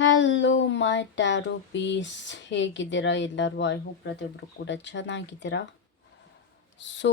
Hello my taro piece, ಹೇಗಿದ್ದೀರಾ ಎಲ್ಲರೂ? I hope ಪ್ರತಿಯೊಬ್ಬರು ಕೂಡ ಚೆನ್ನಾಗಿದ್ದೀರಾ. ಸೊ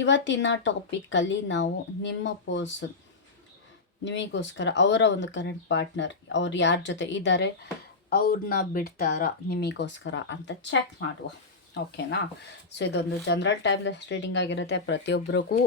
ಇವತ್ತಿನ ಟಾಪಿಕ್ಕಲ್ಲಿ ನಾವು ನಿಮ್ಮ ಪರ್ಸನ್ ನಿಮಗೋಸ್ಕರ ಅವರ ಒಂದು ಕರೆಂಟ್ ಪಾರ್ಟ್ನರ್ ಅವ್ರು ಯಾರ ಜೊತೆ ಇದ್ದಾರೆ, ಅವ್ರನ್ನ ಬಿಡ್ತಾರಾ ನಿಮಗೋಸ್ಕರ ಅಂತ ಚೆಕ್ ಮಾಡುವ. ಓಕೆನಾ? ಸೊ ಇದೊಂದು ಜನರಲ್ ಟೈಮ್ಲೆಸ್ ರೀಡಿಂಗ್ ಆಗಿರುತ್ತೆ. ಪ್ರತಿಯೊಬ್ಬರಿಗೂ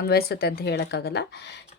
ಅನ್ವಯಿಸುತ್ತೆ ಅಂತ ಹೇಳೋಕ್ಕಾಗಲ್ಲ.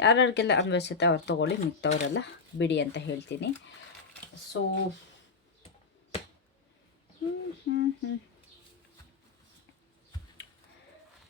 ಯಾರ್ಯಾರಿಗೆಲ್ಲ ಅನ್ವಯಿಸುತ್ತೆ ಅವ್ರು ತೊಗೊಳ್ಳಿ, ಮಿಕ್ತವರೆಲ್ಲ ಬಿಡಿ ಅಂತ ಹೇಳ್ತೀನಿ. So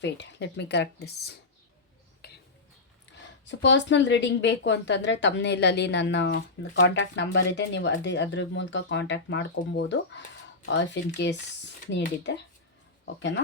wait, let me correct this. So personal reading ಬೇಕು ಅಂತಂದರೆ ತಮ್ಮನೇಲಲ್ಲಿ ನನ್ನ ಕಾಂಟ್ಯಾಕ್ಟ್ ನಂಬರ್ ಇದೆ, ನೀವು ಅದ್ರ ಮೂಲಕ ಕಾಂಟ್ಯಾಕ್ಟ್ ಮಾಡ್ಕೊಬೋದು ಇಫ್ ಇನ್ ಕೇಸ್ ನೀಡಿದ್ದೆ. ಓಕೆನಾ?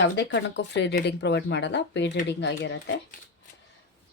ಯಾವುದೇ ಕಾರಣಕ್ಕೂ ಫ್ರೀ ರೀಡಿಂಗ್ ಪ್ರೊವೈಡ್ ಮಾಡಲ್ಲ, ಪೇಯ್ಡ್ ರೀಡಿಂಗ್ ಆಗಿರುತ್ತೆ.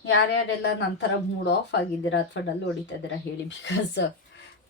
ಯಾರ್ಯಾರೆಲ್ಲ ನಂತರ ಮೂಡ್ ಆಫ್ ಆಗಿದ್ದೀರಾ ಅಥವಾ ಡಲ್ ಹೊಡಿತಾ ಇದ್ದೀರಾ ಹೇಳಿ, ಬಿಕಾಸ್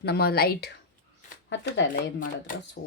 ನಮ್ಮ ಲೈಟ್ ಹತ್ತದಲ್ಲ, ಏನು ಮಾಡಿದ್ರು. ಸೊ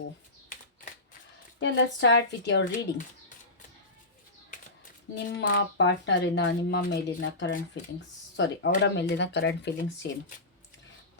ಎಲ್ಲ ಸ್ಟಾರ್ಟ್ ವಿತ್ ಯುವರ್ ರೀಡಿಂಗ್. ನಿಮ್ಮ ಪಾರ್ಟ್ನರಿಂದ ನಿಮ್ಮ ಮೇಲಿನ ಕರೆಂಟ್ ಫೀಲಿಂಗ್ಸ್, ಅವರ ಮೇಲಿನ ಕರೆಂಟ್ ಫೀಲಿಂಗ್ಸ್ ಏನು?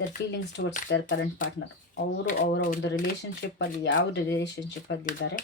Their feelings towards their current partner. ಅವರ ಒಂದು ರಿಲೇಷನ್ಶಿಪ್ಪಲ್ಲಿ ಯಾವ ರಿಲೇಷನ್ಶಿಪ್ಪಲ್ಲಿದ್ದಾರೆ,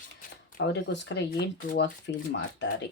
ಅವರಿಗೋಸ್ಕರ ಏನು ಟ್ರೂ ಆಗಿ ಫೀಲ್ ಮಾಡ್ತಾರೆ.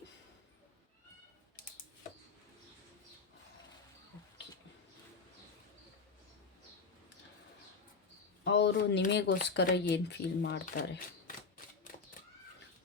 ಅವರು ನಿಮಗೋಸ್ಕರ ಏನು ಫೀಲ್ ಮಾಡ್ತಾರೆ?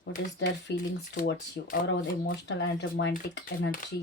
What is their feelings towards you? ಅವರ ಒಂದು ಎಮೋಷ್ನಲ್ ಆ್ಯಂಡ್ ರೊಮ್ಯಾಂಟಿಕ್ ಎನರ್ಜಿ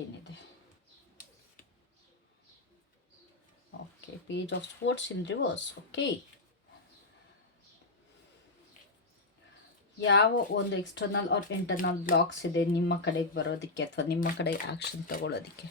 ಏನಿದೆ? Okay, page of swords in reverse. Okay, ಯಾವ ಒಂದು ಎಕ್ಸ್ಟರ್ನಲ್ ಆರ್ ಇಂಟರ್ನಲ್ ಬ್ಲಾಕ್ಸ್ ಇದೆ ನಿಮ್ಮ ಕಡೆಗೆ ಬರೋದಕ್ಕೆ ಅಥವಾ ನಿಮ್ಮ ಕಡೆ ಆ್ಯಕ್ಷನ್ ತಗೊಳ್ಳೋದಕ್ಕೆ?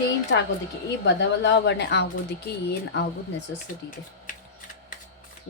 ಚೇಂಜ್ ಆಗೋದಕ್ಕೆ, ಈ ಬದಲಾವಣೆ ಆಗೋದಕ್ಕೆ ಏನು ಆಗೋದು ನೆಸೆಸರಿ ಇದೆ?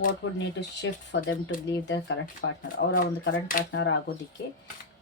What would need to shift for them to leave their current partner? ಅವರ ಒಂದು ಕರೆಂಟ್ ಪಾರ್ಟ್ನರ್ ಆಗೋದಕ್ಕೆ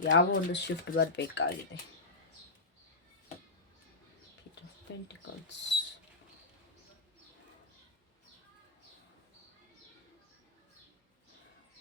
ಯಾವ ಒಂದು ಶಿಫ್ಟ್ ಬರಬೇಕಾಗಿದೆ? Pentacles.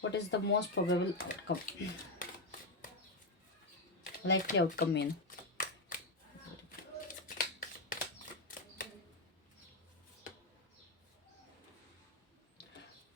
What is the most probable outcome? Likely outcome ಏನು?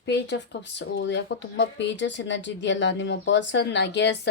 Page of cups. ಯಾಕೋ ತುಂಬ ಪೇಜಸ್ ಎನರ್ಜಿ ಇದೆಯಲ್ಲ ನಿಮ್ಮ ಪರ್ಸನ್. ಗೆಸ್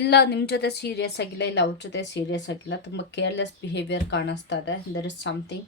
ಇಲ್ಲ, ನಿಮ್ಮ ಜೊತೆ ಸೀರಿಯಸ್ ಆಗಿಲ್ಲ, ಇಲ್ಲ ಅವ್ರ ಜೊತೆ ಸೀರಿಯಸ್ ಆಗಿಲ್ಲ, ತುಂಬ ಕೇರ್ಲೆಸ್ ಬಿಹೇವಿಯರ್ ಕಾಣಿಸ್ತಾ ಇದೆ. There is something.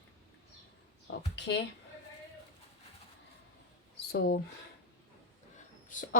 Okay, so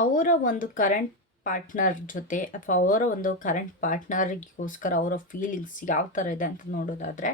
ಅವರ ಒಂದು ಕರೆಂಟ್ ಪಾರ್ಟ್ನರ್ ಜೊತೆ ಅಥವಾ ಅವರ ಒಂದು ಕರೆಂಟ್ ಪಾರ್ಟ್ನರ್ಗೋಸ್ಕರ ಅವರ ಫೀಲಿಂಗ್ಸ್ ಯಾವ ಥರ ಇದೆ ಅಂತ ನೋಡೋದಾದರೆ,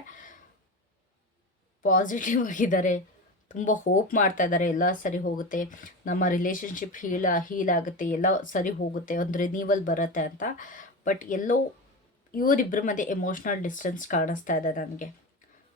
ಪಾಸಿಟಿವ್ ಆಗಿದ್ದಾರೆ, ತುಂಬ ಹೋಪ್ ಮಾಡ್ತಾ ಇದ್ದಾರೆ ಎಲ್ಲ ಸರಿ ಹೋಗುತ್ತೆ, ನಮ್ಮ ರಿಲೇಷನ್ಶಿಪ್ ಹೀಲ್ ಆಗುತ್ತೆ, ಎಲ್ಲ ಸರಿ ಹೋಗುತ್ತೆ, ಒಂದು ರಿನೀವಲ್ ಬರುತ್ತೆ ಅಂತ. ಬಟ್ ಎಲ್ಲೋ ಇವರಿಬ್ಬರ ಮಧ್ಯೆ ಎಮೋಷ್ನಲ್ ಡಿಸ್ಟೆನ್ಸ್ ಕಾಣಿಸ್ತಾ ಇದೆ ನನಗೆ.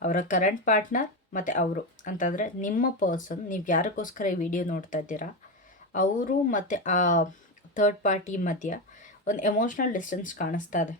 ಅವರ ಕರೆಂಟ್ ಪಾರ್ಟ್ನರ್ ಮತ್ತು ಅವರು ಅಂತಂದರೆ ನಿಮ್ಮ ಪರ್ಸನ್, ನೀವು ಯಾರಿಗೋಸ್ಕರ ಈ ವಿಡಿಯೋ ನೋಡ್ತಾ ಇದ್ದೀರಾ, ಅವರು ಮತ್ತು ಆ ಥರ್ಡ್ ಪಾರ್ಟಿ ಮಧ್ಯ ಒಂದು ಎಮೋಷ್ನಲ್ ಡಿಸ್ಟೆನ್ಸ್ ಕಾಣಿಸ್ತಾ ಇದೆ.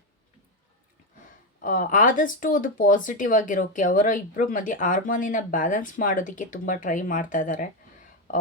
ಆದಷ್ಟು ಅದು ಪಾಸಿಟಿವ್ ಆಗಿರೋಕ್ಕೆ, ಅವರ ಇಬ್ಬರ ಮಧ್ಯೆ ಹಾರ್ಮೋನಿನ ಬ್ಯಾಲೆನ್ಸ್ ಮಾಡೋದಕ್ಕೆ ತುಂಬ ಟ್ರೈ ಮಾಡ್ತಾ ಇದ್ದಾರೆ.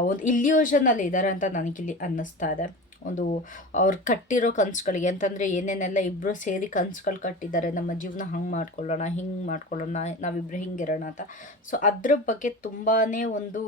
ಒಂದು ಇಲ್ಯೂಷನಲ್ಲಿ ಇದ್ದಾರೆ ಅಂತ ನನಗಿಲ್ಲಿ ಅನ್ನಿಸ್ತಾ ಇದೆ. ಒಂದು ಅವ್ರು ಕಟ್ಟಿರೋ ಕನಸುಗಳಿಗೆ, ಅಂತಂದರೆ ಏನೇನೆಲ್ಲ ಇಬ್ಬರು ಸೇರಿ ಕನಸುಗಳು ಕಟ್ಟಿದ್ದಾರೆ, ನಮ್ಮ ಜೀವನ ಹಂಗೆ ಮಾಡ್ಕೊಳ್ಳೋಣ, ಹಿಂಗೆ ಮಾಡ್ಕೊಳ್ಳೋಣ, ನಾವಿಬ್ಬರು ಹಿಂಗಿರೋಣ ಅಂತ. ಸೊ ಅದ್ರ ಬಗ್ಗೆ ತುಂಬಾ ಒಂದು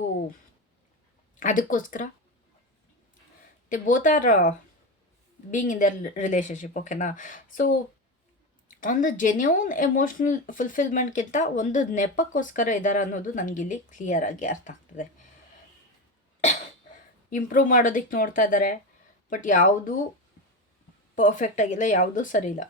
ಅದಕ್ಕೋಸ್ಕರ they both are being in their relationship. ಓಕೆನಾ? ಸೊ ಒಂದು ಜೆನ್ಯೂನ್ ಎಮೋಷ್ನಲ್ ಫುಲ್ಫಿಲ್ಮೆಂಟ್ಗಿಂತ ಒಂದು ನೆಪಕ್ಕೋಸ್ಕರ ಇದ್ದಾರೆ ಅನ್ನೋದು ನನಗಿಲ್ಲಿ ಕ್ಲಿಯರ್ ಆಗಿ ಅರ್ಥ ಆಗ್ತದೆ. ಇಂಪ್ರೂವ್ ಮಾಡೋದಕ್ಕೆ ನೋಡ್ತಾ ಇದ್ದಾರೆ, ಬಟ್ ಯಾವುದೂ ಪರ್ಫೆಕ್ಟ್ ಆಗಿಲ್ಲ, ಯಾವುದೂ ಸರಿ ಇಲ್ಲ.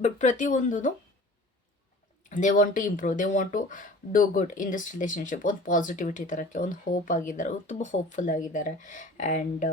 ಬಟ್ ಪ್ರತಿಯೊಂದೂ they want to improve, they want to do good in this relationship. ಒಂದು ಪಾಸಿಟಿವಿಟಿ ತರೋಕ್ಕೆ, ಒಂದು ಹೋಪ್ ಆಗಿದ್ದಾರೆ, ತುಂಬ ಹೋಪ್ಫುಲ್ ಆಗಿದ್ದಾರೆ. ಆ್ಯಂಡ್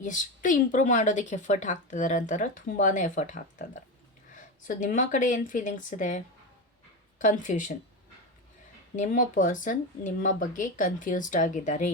ಎಷ್ಟು ಇಂಪ್ರೂವ್ ಮಾಡೋದಕ್ಕೆ ಎಫರ್ಟ್ ಹಾಕ್ತಿದ್ದಾರೆ ಅಂತಾರೆ, ತುಂಬಾ ಎಫರ್ಟ್ ಹಾಕ್ತಿದ್ದಾರೆ. ಸೊ ನಿಮ್ಮ ಕಡೆ ಏನು ಫೀಲಿಂಗ್ಸ್ ಇದೆ? ಕನ್ಫ್ಯೂಷನ್. ನಿಮ್ಮ ಪರ್ಸನ್ ನಿಮ್ಮ ಬಗ್ಗೆ ಕನ್ಫ್ಯೂಸ್ಡ್ ಆಗಿದ್ದಾರೆ,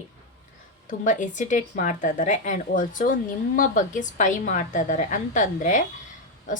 ತುಂಬ ಎಸಿಟೇಟ್ ಮಾಡ್ತಾ ಇದ್ದಾರೆ, ಆ್ಯಂಡ್ ಆಲ್ಸೋ ನಿಮ್ಮ ಬಗ್ಗೆ ಸ್ಪೈ ಮಾಡ್ತಾ ಇದ್ದಾರೆ. ಅಂತಂದರೆ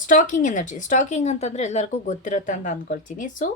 ಸ್ಟಾಕಿಂಗ್ ಅಂತಂದರೆ ಎಲ್ಲರಿಗೂ ಗೊತ್ತಿರುತ್ತೆ ಅಂತ ಅಂದ್ಕೊಳ್ತೀನಿ. ಸೊ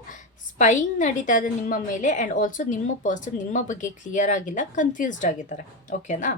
ಸ್ಪೈಯಿಂಗ್ ನಡೀತಾ ಇದೆ ನಿಮ್ಮ ಮೇಲೆ, ಆ್ಯಂಡ್ ಆಲ್ಸೋ ನಿಮ್ಮ ಪರ್ಸನ್ ನಿಮ್ಮ ಬಗ್ಗೆ ಕ್ಲಿಯರ್ ಆಗಿಲ್ಲ, ಕನ್ಫ್ಯೂಸ್ಡ್ ಆಗಿದ್ದಾರೆ. ಓಕೆನಾ?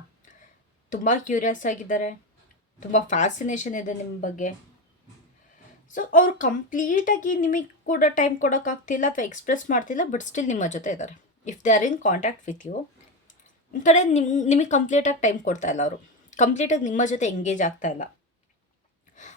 ತುಂಬ ಕ್ಯೂರಿಯಸ್ ಆಗಿದ್ದಾರೆ, ತುಂಬ ಫ್ಯಾಸಿನೇಷನ್ ಇದೆ ನಿಮ್ಮ ಬಗ್ಗೆ. ಸೊ ಅವ್ರು ಕಂಪ್ಲೀಟಾಗಿ ನಿಮಗೆ ಕೂಡ ಟೈಮ್ ಕೊಡೋಕ್ಕಾಗ್ತಿಲ್ಲ ಅಥವಾ ಎಕ್ಸ್ಪ್ರೆಸ್ ಮಾಡ್ತಿಲ್ಲ, ಬಟ್ ಸ್ಟಿಲ್ ನಿಮ್ಮ ಜೊತೆ ಇದ್ದಾರೆ. If they are in contact with you, ಈ ಕಡೆ ನಿಮಗೆ ಕಂಪ್ಲೀಟಾಗಿ ಟೈಮ್ ಕೊಡ್ತಾ ಇಲ್ಲ, ಅವರು ಕಂಪ್ಲೀಟಾಗಿ ನಿಮ್ಮ ಜೊತೆ ಎಂಗೇಜ್ ಆಗ್ತಾ ಇಲ್ಲ,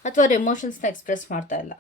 ಅಥವಾ ಅವ್ರ ಎಮೋಷನ್ಸ್ನ ಎಕ್ಸ್ಪ್ರೆಸ್ ಮಾಡ್ತಾ ಇಲ್ಲ.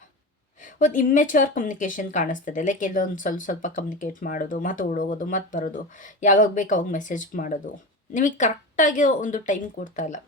ಒಂದು ಇಮ್ಮೆಚ್ಯೂರ್ ಕಮ್ಯುನಿಕೇಷನ್ ಕಾಣಿಸ್ತದೆ. ಲೈಕ್ ಎಲ್ಲೊಂದು ಸ್ವಲ್ಪ ಕಮ್ಯುನಿಕೇಟ್ ಮಾಡೋದು, ಮತ್ತು ಓಡೋಗೋದು, ಮತ್ತು ಬರೋದು, ಯಾವಾಗ ಬೇಕು ಅವಾಗ ಮೆಸೇಜ್ ಮಾಡೋದು, ನಿಮಗೆ ಕರೆಕ್ಟಾಗಿ ಒಂದು ಟೈಮ್ ಕೊಡ್ತಾ ಇಲ್ಲ.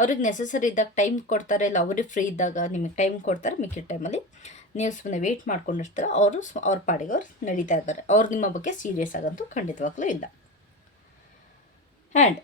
ಅವ್ರಿಗೆ ನೆಸೆಸರಿ ಇದ್ದಾಗ ಟೈಮ್ ಕೊಡ್ತಾರೆ, ಇಲ್ಲ ಅವ್ರಿಗೆ ಫ್ರೀ ಇದ್ದಾಗ ನಿಮಗೆ ಟೈಮ್ ಕೊಡ್ತಾರೆ. ಮಿಕ್ಕಿದ ಟೈಮಲ್ಲಿ ನೀವು ಸುಮ್ಮನೆ ವೆಯ್ಟ್ ಮಾಡ್ಕೊಂಡಿರ್ತಾರೆ. ಅವ್ರ ಪಾಡಿಗೆ ಅವ್ರು ನಡೀತಾ ಇದ್ದಾರೆ. ಅವ್ರು ನಿಮ್ಮ ಬಗ್ಗೆ ಸೀರಿಯಸ್ ಆಗಂತೂ ಖಂಡಿತವಾಗ್ಲೂ ಇಲ್ಲ. ಆ್ಯಂಡ್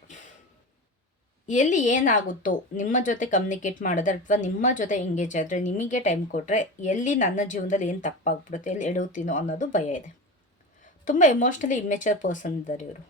ಎಲ್ಲಿ ಏನಾಗುತ್ತೋ ನಿಮ್ಮ ಜೊತೆ ಕಮ್ಯುನಿಕೇಟ್ ಮಾಡಿದ್ರೆ ಅಥವಾ ನಿಮ್ಮ ಜೊತೆ ಎಂಗೇಜ್ ಆದರೆ, ನಿಮಗೆ ಟೈಮ್ ಕೊಟ್ಟರೆ, ಎಲ್ಲಿ ನನ್ನ ಜೀವನದಲ್ಲಿ ಏನು ತಪ್ಪಾಗ್ಬಿಡುತ್ತೆ, ಎಲ್ಲಿ ಎಡುತ್ತೀನೋ ಅನ್ನೋದು ಭಯ ಇದೆ. ತುಂಬ ಎಮೋಷ್ನಲಿ ಇಮ್ಮೆಚ್ಯೂರ್ ಪರ್ಸನ್ ಇದ್ದಾರೆ ಇವರು.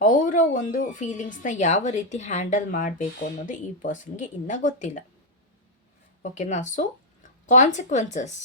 ಅವರ ಒಂದು ಫೀಲಿಂಗ್ಸ್ನ ಯಾವ ರೀತಿ ಹ್ಯಾಂಡಲ್ ಮಾಡಬೇಕು ಅನ್ನೋದು ಈ ಪರ್ಸನ್ಗೆ ಇನ್ನೂ ಗೊತ್ತಿಲ್ಲ. ಓಕೆನಾ? ಸೊ ಕಾನ್ಸಿಕ್ವೆನ್ಸಸ್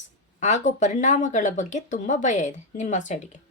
ಆಗೋ ಪರಿಣಾಮಗಳ ಬಗ್ಗೆ ತುಂಬ ಭಯ ಇದೆ ನಿಮ್ಮ ಸೈಡಿಗೆ.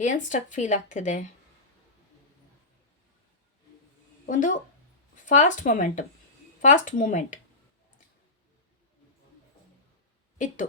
ಏನು ಸ್ಟಕ್ ಫೀಲ್ ಆಗ್ತಿದೆ? ಒಂದು ಫಾಸ್ಟ್ ಮೂಮೆಂಟ್ ಇತ್ತು.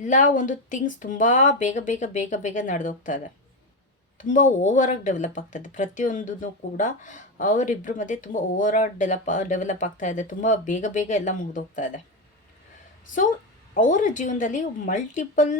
ಇಲ್ಲ, ಒಂದು ಥಿಂಗ್ಸ್ ತುಂಬ ಬೇಗ ನಡೆದೋಗ್ತಾ ಇದೆ. ತುಂಬ ಓವರಾಗಿ ಡೆವಲಪ್ ಆಗ್ತಾಯಿದೆ. ಪ್ರತಿಯೊಂದೂ ಕೂಡ ಅವರಿಬ್ಬರ ಮಧ್ಯೆ ತುಂಬ ಓವರಾಗಿ ಡೆವಲಪ್ ಆಗ್ತಾ ಇದೆ. ತುಂಬ ಬೇಗ ಎಲ್ಲ ಮುಗಿದೋಗ್ತಾ ಇದೆ. ಸೊ ಅವರ ಜೀವನದಲ್ಲಿ ಮಲ್ಟಿಪಲ್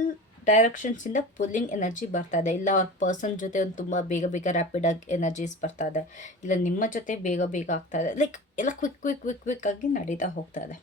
ಡೈರೆಕ್ಷನ್ಸಿಂದ ಪುಲ್ಲಿಂಗ್ ಎನರ್ಜಿ ಬರ್ತಾ ಇದೆ. ಇಲ್ಲ ಅವ್ರ ಪರ್ಸನ್ ಜೊತೆ ಒಂದು ತುಂಬ ಬೇಗ ರ್ಯಾಪಿಡಾಗಿ ಎನರ್ಜೀಸ್ ಬರ್ತಾ ಇದೆ, ಇಲ್ಲ ನಿಮ್ಮ ಜೊತೆ ಬೇಗ ಆಗ್ತಾ ಇದೆ. ಲೈಕ್ ಎಲ್ಲ ಕ್ವಿಕ್ ಆಗಿ ನಡೀತಾ ಹೋಗ್ತಾ ಇದೆ.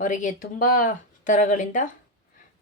ಅವರಿಗೆ ತುಂಬ ಥರಗಳಿಂದ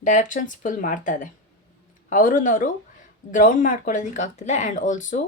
ಡೈರೆಕ್ಷನ್ಸ್ ಫುಲ್ ಮಾಡ್ತಾ ಇದೆ. ಅವ್ರನ್ನವರು ಗ್ರೌಂಡ್ ಮಾಡ್ಕೊಳ್ಳೋದಕ್ಕಾಗ್ತಿಲ್ಲ, ಆ್ಯಂಡ್ ಆಲ್ಸೋ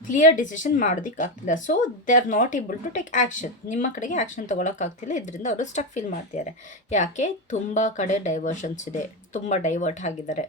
ಕ್ಲಿಯರ್ ಡಿಸಿಷನ್ ಮಾಡೋದಕ್ಕಾಗ್ತಿಲ್ಲ. So they are not able to take action. ನಿಮ್ಮ ಕಡೆಗೆ ಆ್ಯಕ್ಷನ್ ತೊಗೊಳಕ್ಕಾಗ್ತಿಲ್ಲ. ಇದರಿಂದ ಅವರು ಸ್ಟಕ್ ಫೀಲ್ ಮಾಡ್ತಿದ್ದಾರೆ. ಯಾಕೆ? ತುಂಬ ಕಡೆ ಡೈವರ್ಷನ್ಸ್ ಇದೆ, ತುಂಬ ಡೈವರ್ಟ್ ಆಗಿದ್ದಾರೆ,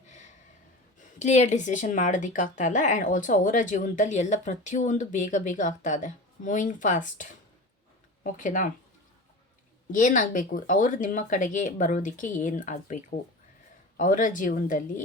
ಕ್ಲಿಯರ್ ಡಿಸಿಷನ್ ಮಾಡೋದಕ್ಕಾಗ್ತಾ ಇಲ್ಲ. ಆ್ಯಂಡ್ ಆಲ್ಸೋ ಅವರ ಜೀವನದಲ್ಲಿ ಎಲ್ಲ ಪ್ರತಿಯೊಂದು ಬೇಗ ಆಗ್ತಾ ಇದೆ, ಮೂವಿಂಗ್ ಫಾಸ್ಟ್. ಓಕೆನಾ? ಏನಾಗಬೇಕು? ಅವರು ನಿಮ್ಮ ಕಡೆಗೆ ಬರೋದಕ್ಕೆ ಏನು ಆಗಬೇಕು? ಅವರ ಜೀವನದಲ್ಲಿ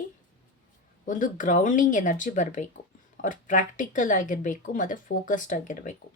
ಒಂದು ಗ್ರೌಂಡಿಂಗ್ ಎನರ್ಜಿ ಬರಬೇಕು. ಅವ್ರು ಪ್ರಾಕ್ಟಿಕಲ್ ಆಗಿರಬೇಕು ಮತ್ತು ಫೋಕಸ್ಡ್ ಆಗಿರಬೇಕು.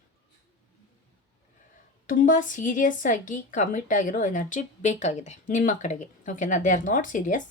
ತುಂಬ ಸೀರಿಯಸ್ ಆಗಿ ಕಮಿಟ್ ಆಗಿರೋ ಎನರ್ಜಿ ಬೇಕಾಗಿದೆ ನಿಮ್ಮ ಕಡೆಗೆ. ಓಕೆನಾ? They are not serious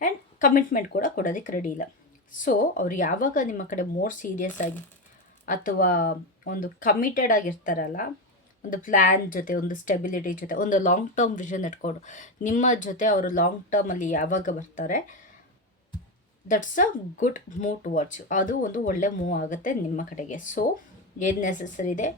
and commitment ಕೂಡ ಕೊಡೋದಕ್ಕೆ ರೆಡಿ ಇಲ್ಲ. ಸೊ ಅವ್ರು ಯಾವಾಗ ನಿಮ್ಮ ಕಡೆ ಮೋರ್ ಸೀರಿಯಸ್ ಆಗಿ ಅಥವಾ ಒಂದು ಕಮಿಟೆಡ್ ಆಗಿರ್ತಾರಲ್ಲ, ಒಂದು ಪ್ಲ್ಯಾನ್ ಜೊತೆ, ಒಂದು ಸ್ಟೆಬಿಲಿಟಿ ಜೊತೆ, ಒಂದು ಲಾಂಗ್ ಟರ್ಮ್ ವಿಷನ್ ಇಟ್ಕೊಂಡು ನಿಮ್ಮ ಜೊತೆ ಅವರು ಲಾಂಗ್ ಟರ್ಮಲ್ಲಿ ಯಾವಾಗ ಬರ್ತಾರೆ, that's a good move towards you. ಅದು ಒಂದು ಒಳ್ಳೆ ಮೂವ್ ಆಗುತ್ತೆ ನಿಮ್ಮ ಕಡೆಗೆ. ಸೊ ಏನು ನೆಸೆಸರಿ ಇದೆ,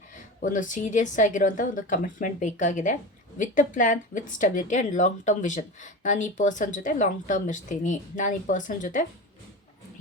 ಒಂದು ಸೀರಿಯಸ್ ಆಗಿರೋಂಥ ಒಂದು ಕಮಿಟ್ಮೆಂಟ್ ಬೇಕಾಗಿದೆ, with a plan, with stability and long term vision. ನಾನು ಈ ಪರ್ಸನ್ ಜೊತೆ ಲಾಂಗ್ ಟರ್ಮ್ ಇರ್ತೀನಿ, ನಾನು ಈ ಪರ್ಸನ್ ಜೊತೆ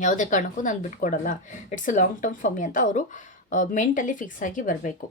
ಯಾವುದೇ ಕಾರಣಕ್ಕೂ ನಾನು ಬಿಟ್ಕೊಡಲ್ಲ, it's a long term for me ಅಂತ ಅವರು ಮೆಂಟಲಿ ಫಿಕ್ಸ್ ಆಗಿ ಬರಬೇಕು.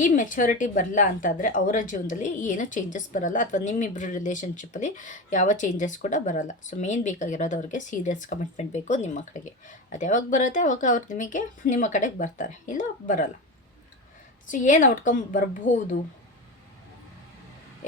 ಈ ಮೆಚ್ಯೂರಿಟಿ ಬರಲ್ಲ ಅಂತಂದರೆ ಅವರ ಜೀವನದಲ್ಲಿ ಏನು ಚೇಂಜಸ್ ಬರಲ್ಲ, ಅಥವಾ ನಿಮ್ಮಿಬ್ಬರ ರಿಲೇಷನ್ಶಿಪ್ಪಲ್ಲಿ ಯಾವ ಚೇಂಜಸ್ ಕೂಡ ಬರಲ್ಲ. ಸೊ ಮೇನ್ ಬೇಕಾಗಿರೋದು ಅವ್ರಿಗೆ ಸೀರಿಯಸ್ ಕಮಿಟ್ಮೆಂಟ್ ಬೇಕು ನಿಮ್ಮ ಕಡೆಗೆ. ಅದು ಯಾವಾಗ ಬರುತ್ತೆ ಅವಾಗ ಅವ್ರು ನಿಮಗೆ ನಿಮ್ಮ ಕಡೆಗೆ ಬರ್ತಾರೆ, ಇಲ್ಲ ಬರಲ್ಲ. ಸೊ ಏನು ಔಟ್ಕಮ್ ಬರ್ಬೋದು?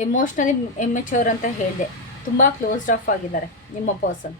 ಎಮೋಷ್ನಲಿ ಇಮ್ಮೆಚ್ಯೂರ್ ಅಂತ ಹೇಳಿದೆ, ತುಂಬ ಕ್ಲೋಸ್ಡ್ ಆಫ್ ಆಗಿದ್ದಾರೆ ನಿಮ್ಮ ಪರ್ಸನ್.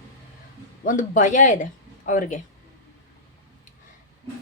ಒಂದು ಭಯ ಇದೆ ಅವ್ರಿಗೆ.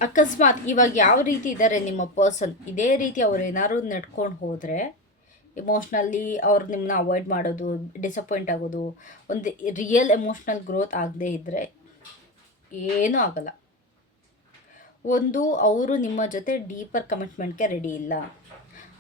ಅಕಸ್ಮಾತ್ ಇವಾಗ ಯಾವ ರೀತಿ ಇದ್ದಾರೆ ನಿಮ್ಮ ಪರ್ಸನ್, ಇದೇ ರೀತಿ ಅವ್ರು ಏನಾದ್ರು ನಡ್ಕೊಂಡು ಹೋದರೆ, ಎಮೋಷ್ನಲ್ಲಿ ಅವ್ರು ನಿಮ್ಮನ್ನ ಅವಾಯ್ಡ್ ಮಾಡೋದು, ಡಿಸಪಾಯಿಂಟ್ ಆಗೋದು, ಒಂದು ರಿಯಲ್ ಎಮೋಷ್ನಲ್ ಗ್ರೋತ್ ಆಗದೇ ಇದ್ದರೆ ಏನೂ ಆಗಲ್ಲ. ಒಂದು ಅವರು ನಿಮ್ಮ ಜೊತೆ ಡೀಪರ್ ಕಮಿಟ್ಮೆಂಟ್ಗೆ ರೆಡಿ ಇಲ್ಲ,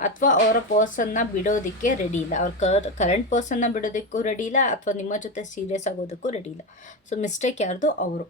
ಅಥವಾ ಅವರ ಪರ್ಸನ್ನ ಬಿಡೋದಕ್ಕೆ ರೆಡಿ ಇಲ್ಲ, ಅವ್ರ ಕರೆಂಟ್ ಪರ್ಸನ್ನ ಬಿಡೋದಕ್ಕೂ ರೆಡಿ ಇಲ್ಲ, ಅಥವಾ ನಿಮ್ಮ ಜೊತೆ ಸೀರಿಯಸ್ ಆಗೋದಕ್ಕೂ ರೆಡಿ ಇಲ್ಲ. ಸೊ ಮಿಸ್ಟೇಕ್ ಯಾರ್ದು? ಅವರು.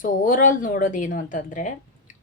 ಸೊ ಓವರಾಲ್ ನೋಡೋದೇನು ಅಂತಂದರೆ,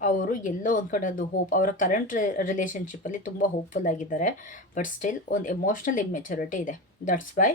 ಅವರು ಎಲ್ಲೋ ಒಂದು ಕಡೆ ಒಂದು ಹೋಪ್, ಅವರ ಕರೆಂಟ್ ರಿಲೇಷನ್ಶಿಪ್ಪಲ್ಲಿ ತುಂಬ ಹೋಪ್ಫುಲ್ ಆಗಿದ್ದಾರೆ, ಬಟ್ ಸ್ಟಿಲ್ ಒಂದು ಎಮೋಷ್ನಲ್ ಇಮ್ಮೆಚ್ಯೂರಿಟಿ ಇದೆ. ದಟ್ಸ್ ವೈ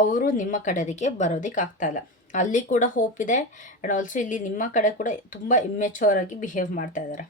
ಅವರು ನಿಮ್ಮ ಕಡೆದಕ್ಕೆ ಬರೋದಕ್ಕೆ ಆಗ್ತಾಯಿಲ್ಲ. ಅಲ್ಲಿ ಕೂಡ ಹೋಪ್ ಇದೆ, ಆ್ಯಂಡ್ ಆಲ್ಸೋ ಇಲ್ಲಿ ನಿಮ್ಮ ಕಡೆ ಕೂಡ ತುಂಬ ಇಮ್ಮೆಚ್ಯೂರ್ ಆಗಿ ಬಿಹೇವ್ ಮಾಡ್ತಾ ಇದ್ದಾರೆ.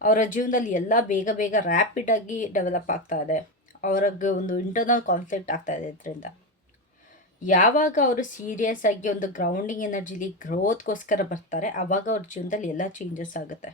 ಅವರ ಜೀವನದಲ್ಲಿ ಎಲ್ಲ ಬೇಗ ರ್ಯಾಪಿಡಾಗಿ ಡೆವಲಪ್ ಆಗ್ತಾ ಇದೆ. ಅವ್ರಿಗೆ ಒಂದು ಇಂಟರ್ನಲ್ ಕಾನ್ಫ್ಲಿಕ್ಟ್ ಆಗ್ತಾ ಇದೆ. ಇದರಿಂದ ಯಾವಾಗ ಅವರು ಸೀರಿಯಸ್ ಆಗಿ ಒಂದು ಗ್ರೌಂಡಿಂಗ್ ಎನರ್ಜಿಲಿ ಗ್ರೋತ್ಗೋಸ್ಕರ ಬರ್ತಾರೆ, ಆವಾಗ ಅವ್ರ ಜೀವನದಲ್ಲಿ ಎಲ್ಲ ಚೇಂಜಸ್ ಆಗುತ್ತೆ.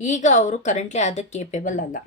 ಈಗ ಅವರು ಕರೆಂಟ್ಲಿ ಅದಕ್ಕೆ ಕೇಪೇಬಲ್ ಅಲ್ಲ.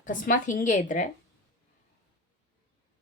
ಅಕಸ್ಮಾತ್ ಹಿಂಗೆ ಇದ್ದರೆ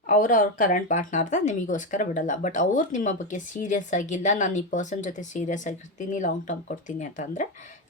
ಅವ್ರ ಕರೆಂಟ್ ಪಾರ್ಟ್ನರ್ದ ನಿಮಗೋಸ್ಕರ ಬಿಡಲ್ಲ. ಬಟ್ ಅವ್ರು ನಿಮ್ಮ ಬಗ್ಗೆ ಸೀರಿಯಸ್ ಆಗಿಲ್ಲ, ನಾನು ಈ ಪರ್ಸನ್ ಜೊತೆ ಸೀರಿಯಸ್ ಆಗಿರ್ತೀನಿ, ಲಾಂಗ್ ಟರ್ಮ್ ಕೊಡ್ತೀನಿ ಅಂತ ಅಂದರೆ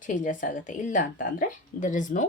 ಚೇಂಜಸ್ ಆಗುತ್ತೆ. ಇಲ್ಲ ಅಂತ ಅಂದರೆ there is no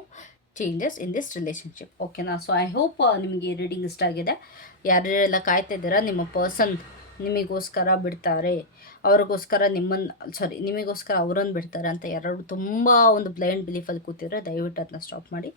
changes in this relationship. ಓಕೆನಾ? ಸೊ ಐ ಹೋಪ್ ನಿಮಗೆ ರೀಡಿಂಗ್ ಇಷ್ಟ ಆಗಿದೆ. ಯಾರ್ಯಾರೆಲ್ಲ ಕಾಯ್ತಾ ಇದ್ದೀರಾ ನಿಮ್ಮ ಪರ್ಸನ್ ನಿಮಗೋಸ್ಕರ ಬಿಡ್ತಾರೆ, ಅವ್ರಿಗೋಸ್ಕರ ನಿಮಗೋಸ್ಕರ ಅವರನ್ನು ಬಿಡ್ತಾರೆ ಅಂತ ಯಾರು ತುಂಬ ಒಂದು ಬ್ಲೈಂಡ್ ಬಿಲೀಫಲ್ಲಿ ಕೂತಿದ್ರೆ ದಯವಿಟ್ಟು ಅದನ್ನ ಸ್ಟಾಪ್ ಮಾಡಿ.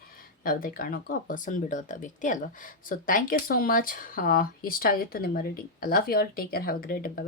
ಯಾವುದೇ ಕಾರಣಕ್ಕೂ ಆ ಪರ್ಸನ್ ಬಿಡೋಂಥ ವ್ಯಕ್ತಿ ಅಲ್ವಾ. So thank you so much. ಇಷ್ಟ ಆಗಿತ್ತು ನಿಮ್ಮ reading. I love you all. Take care. Have a great day. By.